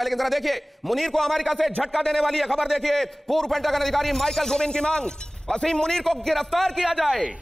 लेकिन जरा देखिए, मुनीर को अमेरिका से झटका देने वाली यह खबर देखिए। पूर्व पेंटागन अधिकारी माइकल गोबिन की मांग, वसीम मुनीर को गिरफ्तार किया जाए।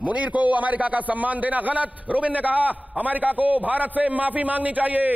मुनीर को अमेरिका का सम्मान देना गलत, रोबिन ने कहा अमेरिका को भारत से माफी मांगनी चाहिए।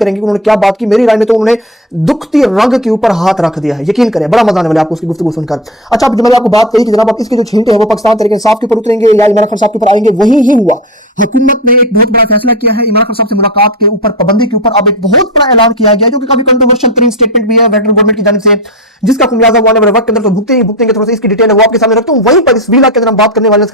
करेंगे उन्होंने क्या बात की, मेरी राय में तो उन्होंने दुखती रग के ऊपर हाथ रख दिया है। यकीन करें, बड़ा मजा आने वाला है आपको उसकी गुफ्तगू सुनकर। अच्छा, अब मैंने आपको बात कही कि जनाब आप इसके जो छींटे हैं वो पाकिस्तान तरीके इंसाफ के ऊपर उतरेंगे या इमरान खान साहब के ऊपर आएंगे, वही ही हुआ। हुकूमत ने एक बहुत बड़ा फैसला किया है इमरान खान साहब से मुलाकात के ऊपर पाबंदी के ऊपर। अब एक बहुत बड़ा ऐलान किया गया जो कि काफी कंट्रोवर्शियल तरीन स्टेटमेंट भी है फेडरल गवर्नमेंट की जानिब से, जिसका खुमियाजा आने वाले वक्त के अंदर तो भुगतेंगे। थोड़ा सा इसकी डिटेल है वो आपके सामने रखता हूं। वहीं पर इस वीला के अंदर हम बात करने वाले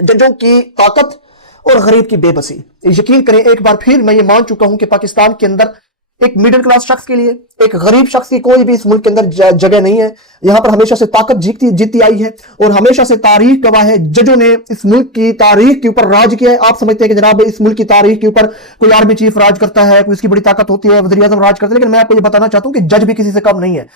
जजों की ताकत और गरीब की बेबसी। यकीन करें, एक बार फिर मैं ये मान चुका हूं कि पाकिस्तान के अंदर एक मिडिल क्लास शख्स के लिए, एक गरीब शख्स की कोई भी इस मुल्क के अंदर जगह नहीं है। यहां पर हमेशा से ताकत जीती आई है और हमेशा से तारीख गवाह है। जजों ने इस मुल्क की तारीख के ऊपर राज किया है। आप समझते हैं कि जनाब इस मुल्क की तारीख के ऊपर कोई आर्मी चीफ राज करता है, कोई इसकी बड़ी ताकत होती है, वज़ीर आज़म राज करते हैं, लेकिन मैं आपको ये बताना चाहता हूं कि जज भी किसी से कम नहीं है।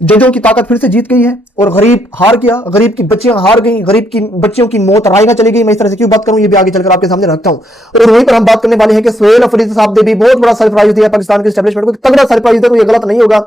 जजों की ताकत फिर से जीत गई है और गरीब हार गया, गरीब की बच्चियां हार गई, गरीब की बच्चियों की मौत रायगा चली गई। मैं इस तरह से क्यों बात करूं, ये भी आगे चलकर आपके सामने रखता हूं। और वहीं पर हम बात करने वाले हैं कि सुहेल अफरीदी साहब ने भी बहुत बड़ा सरप्राइज दिया पाकिस्तान के एस्टेब्लिशमेंट को, तगड़ा सरप्राइज दिया, तो ये गलत नहीं होगा।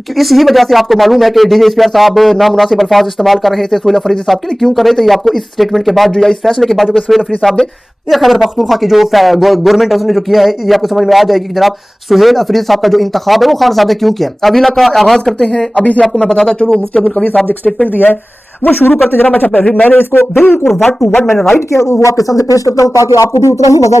इसी वजह से आपको मालूम है कि डीजे एसपीआर साहब नामुनासिब अल्फाज इस्तेमाल कर रहे थे सुहेल अफरीदी साहब के लिए। क्यों कर रहे थे ये आपको इस स्टेटमेंट के बाद, जो या इस फैसले के बाद जो सुहेल अफरीदी साहब ने ये खैबर पख्तूनख्वा की जो गवर्नमेंट है उसने जो किया है, ये आपको समझ में आ जाएगी कि जनाब सुहेल अफरीदी साहब का जो इंतखाब है वो खान साहब ने क्यों किया। अवीला का आगाज करते हैं। अभी से आपको मैं बताता चलूं, मुफ्ती अब्दुल कबीर साहब ने एक स्टेटमेंट दिया है, वो शुरू करते जनाब। अच्छा, मैंने इसको बिल्कुल वर्ड टू वर्ड मैंने राइट किया, वो आपके सामने पेश करता हूं ताकि आपको भी उतना ही मजा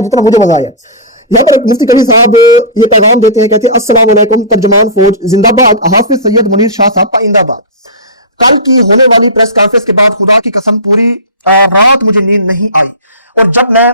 जितना मुझे मजा आया। यहाँ पर मुफ्ती कबीर साहब ये पैगाम देते हैं, कहते हैं अस्सलाम वालेकुम, तर्जमान फौज जिंदाबाद, हाफिज सैयद मुनीर शाह साहब पाइंदाबाद। कल की होने वाली प्रेस कॉन्फ्रेंस के बाद खुदा की कसम पूरी रात मुझे नींद नहीं आई। और जब मैं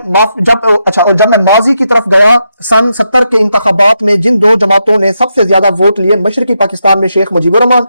माजी की तरफ गया, सन 70 के इंतखाबात में जिन दो जमातों ने सबसे ज्यादा वोट लिए, मशरकी पाकिस्तान में शेख मुजीबुर रहमान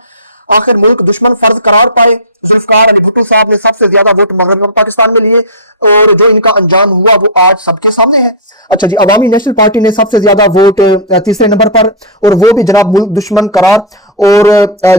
आखिर मुल्क दुश्मन फर्ज करार पाए, जुल्फकार अली भुट्टो साहब ने सबसे ज्यादा वोट मगरबी पाकिस्तान में लिए और जो इनका अंजाम हुआ वो आज सबके सामने है। अच्छा जी, अवामी नेशनल पार्टी ने सबसे ज्यादा वोट तीसरे नंबर पर, और वो भी जनाब मुल्क दुश्मन करार। और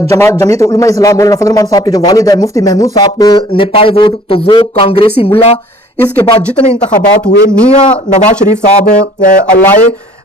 जमीयत उलमा इस्लाम मौलाना फजल रहमान साहब के जो वालिद है मुफ्ती महमूद साहब ने पाए वोट, तो वो कांग्रेसी मुल्ला। इसके बाद जितने इंतखाबात हुए, मियां नवाज शरीफ साहब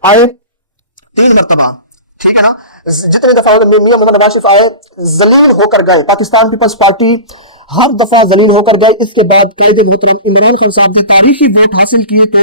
आए 3 मरतबा, ठीक है ना, जितने दफा मियां मोहम्मद नवाज शरीफ आए जलील होकर गए, पाकिस्तान पीपल्स पार्टी हर दफा जलील होकर गए। इसके बाद कायदे मोहतरम इमरान खान साहब ने तारीखी वोट हासिल किए, तो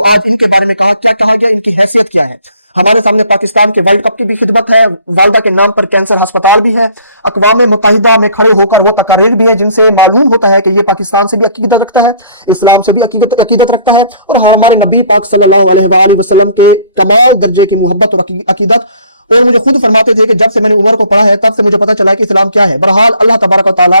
आज इनके बारे में कहा क्या गया, इनकी हैसियत क्या है। हमारे सामने पाकिस्तान के वर्ल्ड कप की भी खिदमत है, वालदा के नाम पर कैंसर अस्पताल भी है, अक़वाम मुत्तहिदा में खड़े होकर वो तकारीर भी है जिनसे मालूम होता है कि ये पाकिस्तान से भी अकीदत रखता है, इस्लाम से भी अकीदत रखता है, और हमारे नबी पाक सल्लल्लाहु अलैहि वसल्लम के कमाल दर्जे की मोहब्बत और अकीदत। और मुझे खुद फरमाते थे कि जब से मैंने उमर को पढ़ा है तब से मुझे पता चला कि इस्लाम क्या है। बहरहाल अल्लाह तबारक व तआला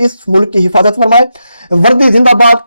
इस मुल्क की हिफाजत फरमाए। वर्दी जिंदाबाद,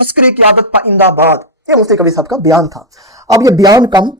अस्करी क़यादत पाइंदाबाद, ये मुफ्ती कबीर साहब का बयान था। अब ये बयान कम,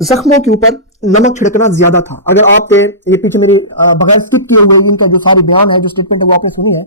जख्मों के ऊपर नमक छिड़कना ज्यादा था। अगर आप ये पीछे मेरी बगैर स्किप किए हुए इनका जो सारी बयान है, जो स्टेटमेंट है, वो आपने सुनी है।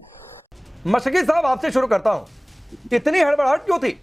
मशकी साहब, आपसे शुरू करता हूं, इतनी हड़बड़ाहट क्यों थी?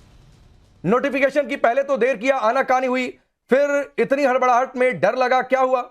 नोटिफिकेशन की पहले तो देर किया, आनाकानी हुई, फिर इतनी हड़बड़ाहट में डर लगा, क्या हुआ?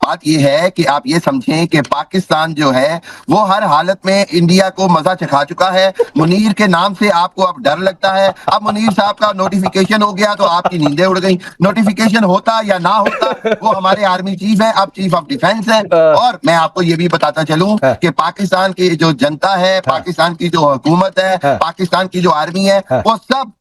बात यह है कि आप ये समझें कि पाकिस्तान जो है वो हर हालत में इंडिया को मजा चखा चुका है। मुनीर के नाम से आपको अब डर लगता है। अब मुनीर साहब का नोटिफिकेशन हो गया तो आपकी नींदें उड़ गई। नोटिफिकेशन होता या ना होता, वो हमारे आर्मी चीफ है, अब चीफ ऑफ डिफेंस है। और मैं आपको ये भी बताता चलूं कि पाकिस्तान की जो जनता है, पाकिस्तान की जो हुकूमत है, पाकिस्तान की जो आर्मी है, वो सब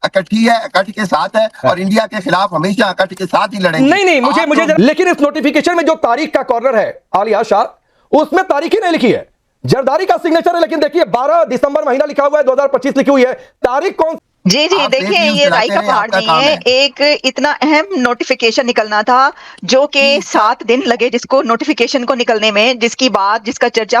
इकट्ठी है, इकट्ठ के साथ है और इंडिया के खिलाफ हमेशा इकट्ठ के साथ ही लड़ेंगे। नहीं, मुझे लेकिन इस नोटिफिकेशन में जो तारीख का कॉर्नर है आलिया शाह, उसमें तारीख ही नहीं लिखी है, जरदारी का सिग्नेचर है, लेकिन देखिए 12 दिसंबर महीना लिखा हुआ है, 2025 लिखी हुई है, तारीख कौन? जी देखिए, ये राई का पहाड़ नहीं है। एक इतना अहम नोटिफिकेशन निकलना था जो कि 7 दिन लगे जिसको नोटिफिकेशन को निकलने में, जिसका चर्चा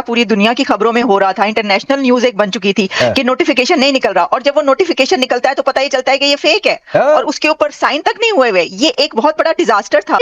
पूरी दुनिया की खबरों में हो रहा था। इंटरनेशनल न्यूज एक बन चुकी थी कि नोटिफिकेशन नहीं निकल रहा, और जब वो नोटिफिकेशन निकलता है तो पता ही चलता है कि ये फेक है और उसके ऊपर साइन तक नहीं हुए हुए। ये एक बहुत बड़ा डिजास्टर था।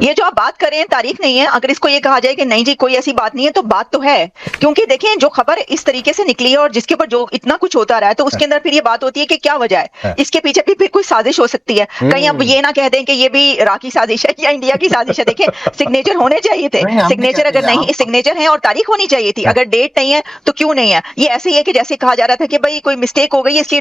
ये जो आप बात कर रहे हैं तारीख नहीं है, अगर इसको ये कहा जाए कि नहीं जी कोई ऐसी बात नहीं है, तो बात तो है। क्योंकि देखें, जो खबर इस तरीके से निकली है और जिसके ऊपर जो इतना कुछ होता रहा है तो उसके अंदर फिर ये बात होती है कि क्या वजह है, इसके पीछे भी फिर कोई साजिश हो सकती है। कहीं अब ये ना कह दें कि ये भी राकी साजिश है या इंडिया की साजिश है। देखिए सिग्नेचर होने चाहिए थे, सिग्नेचर अगर नहीं, सिग्नेचर है और तारीख होनी चाहिए थी, अगर डेट नहीं है तो क्यों नहीं है। ये ऐसे ही है कि जैसे कहा जा रहा था कि भाई कोई मिस्टेक हो गई इसलिए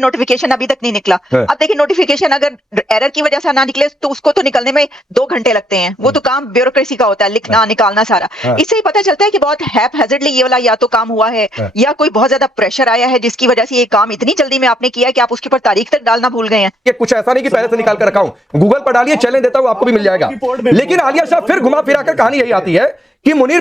नोटिफिकेशन अभी तक नहीं निकला। अब देखिए नोटिफिकेशन अगर एरर की वजह से ना निकले तो उसको तो निकलने में 2 घंटे लगते हैं, वो तो काम ब्यूरोक्रेसी का होता है, लिखना निकालना सारा। इससे ही पता चलता है कि बहुत हैपहैज़र्डली ये वाला या तो काम हुआ है या कोई बहुत ज्यादा प्रेशर आया है जिसकी वजह से ये काम इतनी जल्दी में आपने किया है कि आप उसके ऊपर तारीख तक डालना भूल गए हैं। ये कुछ ऐसा नहीं कि पहले से निकाल कर रखा हूं, गूगल पर डालिए, चैलेंज देता हूं, आपको भी मिल जाएगा। लेकिन आलिया शाह फिर घुमा फिरा कर कहानी यही आती है कि मुनीर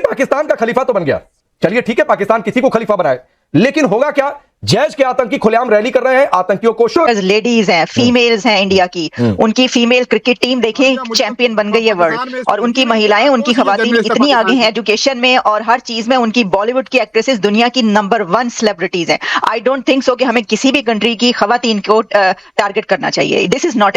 पाकिस्तान का खलीफा तो बन गया। चलिए ठीक है, पाकिस्तान किसी को खलीफा बनाए, लेकिन होगा क्या? जैश के आतंकी खुलेआम रैली कर रहे हैं, आतंकियों को लेडीज हैं, फीमेल्स हैं इंडिया की, उनकी फीमेल क्रिकेट टीम देखें चैंपियन बन गई है वर्ल्ड, और उनकी महिलाएं, उनकी खवातीन इतनी आगे हैं एजुकेशन में और हर चीज में। उनकी बॉलीवुड की एक्ट्रेसेस दुनिया की नंबर 1 सेलिब्रिटीज हैं। आई डोंट थिंक सो कि हमें किसी भी कंट्री की खवातीन को टारगेट करना चाहिए। This is not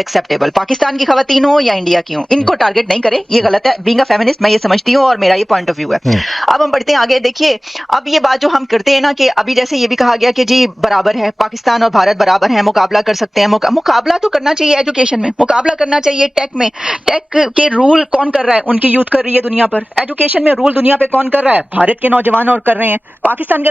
acceptable. Pakistan की खवातीन हो या इंडिया की हो, इनको टारगेट नहीं करें, ये गलत है। बीइंग अ फेमिनिस्ट मैं ये समझती हूँ और मेरा ये पॉइंट ऑफ व्यू है। अब हम बढ़ते हैं आगे। देखिए अब ये बात जो हम करते हैं ना कि अभी जैसे ये भी कहा गया कि जी बराबर है, पाकिस्तान और भारत बराबर हैं, मुकाबला कर सकते हैं। मुकाबला तो करना चाहिए एजुकेशन में, मुकाबला करना चाहिए टेक में। टेक के रूल कौन कर रहा है? उनकी यूथ कर रही है दुनिया पर। एजुकेशन में रूल दुनिया पे कौन कर रहा है? भारत के नौजवान और कर रहे हैं। पाकिस्तान के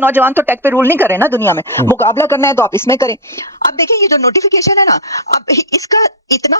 नौजवान तो टेक पे रूल नहीं कर रहे ना दुनिया में। मुकाबला करना है तो आप इसमें करें। अब देखिए ये जो नोटिफिकेशन है ना, अब इसका इतना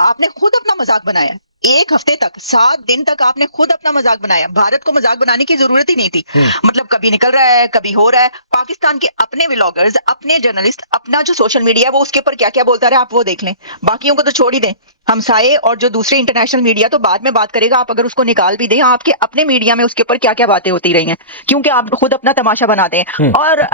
आपने खुद अपना मजाक बनाया है। 1 हफ्ते तक, 7 दिन तक आपने खुद अपना मजाक बनाया। भारत को मजाक बनाने की जरूरत ही नहीं थी। मतलब कभी निकल रहा है, कभी हो रहा है। पाकिस्तान के अपने व्लॉगर्स, अपने जर्नलिस्ट, अपना जो सोशल मीडिया है वो उसके ऊपर क्या क्या बोलता रहा, आप वो देख लें। बाकियों को तो छोड़ ही दें। हमसाये और जो दूसरे इंटरनेशनल मीडिया तो बाद में बात करेगा, आप अगर उसको निकाल भी दें, आपके अपने मीडिया में उसके ऊपर क्या क्या बातें होती रही हैं, क्योंकि आप खुद अपना तमाशा बनाते हैं। और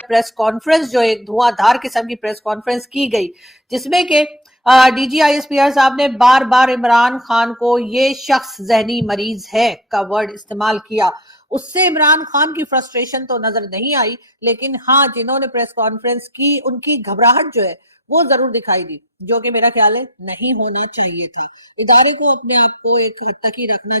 प्रेस कॉन्फ्रेंस जो एक धुआंधार किस्म की प्रेस कॉन्फ्रेंस की गई, जिसमें के DGISPR साहब ने बार बार इमरान खान को ये शख्स जहनी मरीज है का वर्ड इस्तेमाल किया। उससे इमरान खान की फ्रस्ट्रेशन तो नजर नहीं आई, लेकिन हाँ जिन्होंने प्रेस कॉन्फ्रेंस की उनकी घबराहट जो है वो जरूर दिखाई दी, जो कि मेरा ख्याल है नहीं होना चाहिए था। इदारे को अपने आप को एक हद तक ही रखना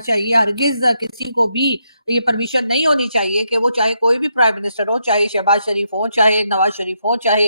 चाहिए। हरगिज किसी को भी ये परमिशन नहीं होनी चाहिए कि वो चाहे कोई भी प्राइम मिनिस्टर हो, चाहे शहबाज शरीफ हो, चाहे नवाज शरीफ हो, चाहे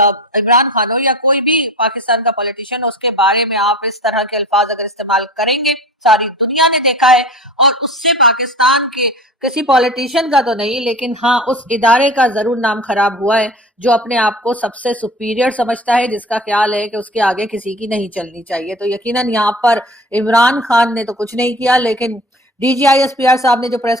इमरान खान हो या कोई भी पाकिस्तान का पॉलिटिशियन हो, उसके बारे में आप इस तरह के अल्फाज अगर इस्तेमाल करेंगे, सारी दुनिया ने देखा है। और उससे पाकिस्तान के किसी पॉलिटिशियन का तो नहीं, लेकिन हाँ उस इदारे का जरूर नाम खराब हुआ है जो अपने आप को सबसे सुपीरियर समझता है, जिसका ख्याल है कि उसके आगे किसी की नहीं चलनी चाहिए। तो यकीनन यहाँ पर इमरान खान ने तो कुछ नहीं किया, लेकिन DGISPR साहब ने जो प्रेस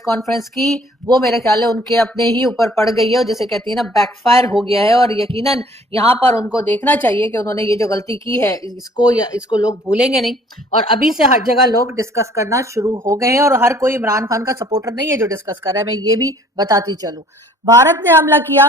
कॉन्फ्रेंस की वो मेरे ख्याल है उनके अपने ही ऊपर पड़ गई है, और जैसे कहती है ना बैकफायर हो गया है। और यकीनन यहाँ पर उनको देखना चाहिए कि उन्होंने ये जो गलती की है इसको लोग भूलेंगे नहीं। और अभी से हर जगह लोग डिस्कस करना शुरू हो गए हैं, और हर कोई इमरान खान का सपोर्टर नहीं है जो डिस्कस कर रहा है। मैं ये भी बताती चलूं, भारत ने हमला किया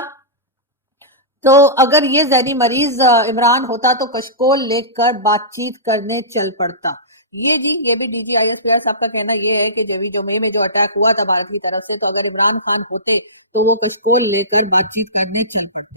तो अगर ये जहनी मरीज इमरान होता तो कशकोल लेकर बातचीत करने चल पड़ता। ये भी DGISPR साहब का कहना ये है कि जो मई में जो अटैक हुआ था भारत की तरफ से, तो अगर इमरान खान होते तो वो कशकोल लेकर बातचीत करने चल पड़ता।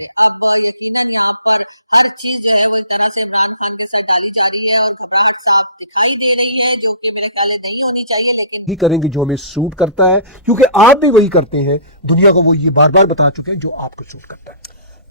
ही करेंगे जो हमें सूट करता है, क्योंकि आप भी वही करते हैं। दुनिया को वो ये बार बार बता चुके हैं जो आपको सूट करता है।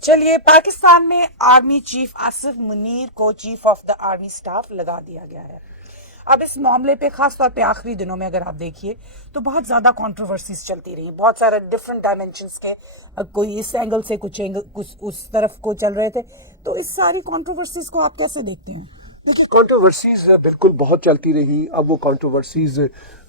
चलिए, पाकिस्तान में आर्मी चीफ आसिफ मुनीर को chief of the army staff लगा दिया गया है। अब इस मामले पे खास तौर पे आखिरी दिनों में अगर आप देखिए तो बहुत ज्यादा कंट्रोवर्सीज चलती रही, बहुत सारे डिफरेंट डायमेंशंस के, कोई इस एंगल से कुछ उस तरफ को चल रहे थे। तो इस सारी कंट्रोवर्सीज को आप कैसे देखते हैं? देखिए, कंट्रोवर्सीज बिल्कुल बहुत चलती रही। अब वो कंट्रोवर्सीज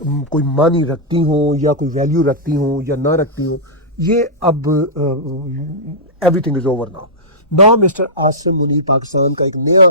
कोई मानी रखती हो या कोई वैल्यू रखती हो या ना रखती हो, ये अब everything is over now mister Asim Munir Pakistan का एक नया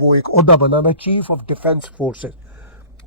वो एक ओहदा बना है, चीफ ऑफ डिफेंस फोर्सेस,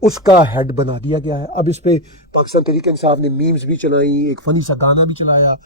उसका हेड बना दिया गया है। अब इस पे पाकिस्तान तहरीक इंसाफ ने मीम्स भी चलाई, एक फनी सा गाना भी चलाया,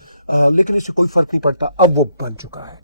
लेकिन इससे कोई फर्क नहीं पड़ता। अब वो बन चुका है,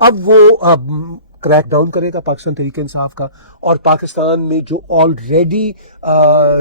अब वो क्रैक डाउन करेगा पाकिस्तान तहरीक इंसाफ का, और पाकिस्तान में जो ऑलरेडी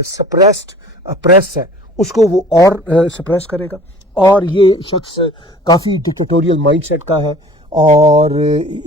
सप्रेस्ड प्रेस है उसको वो और सप्रेस करेगा। और ये शख्स काफ़ी डिक्टेटोरियल माइंडसेट का है, और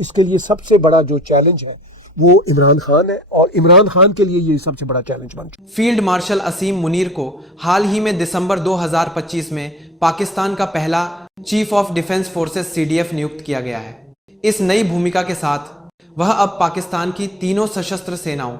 इसके लिए सबसे बड़ा जो चैलेंज है वो इमरान खान है, और इमरान खान के लिए ये सबसे बड़ा चैलेंज बन चुका है। फील्ड मार्शल असीम मुनीर को हाल ही में दिसंबर 2025 में पाकिस्तान का पहला chief of defence forces CDF नियुक्त किया गया है। इस नई भूमिका के साथ वह अब पाकिस्तान की तीनों सशस्त्र सेनाओं,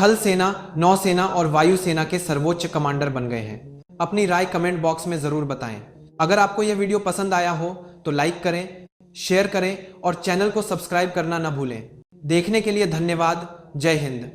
थल सेना, नौसेना और वायु सेना के सर्वोच्च कमांडर बन गए हैं। अपनी राय कमेंट बॉक्स में जरूर बताएं। अगर आपको यह वीडियो पसंद आया हो तो लाइक करें, शेयर करें और चैनल को सब्सक्राइब करना न भूलें। देखने के लिए धन्यवाद। जय हिंद।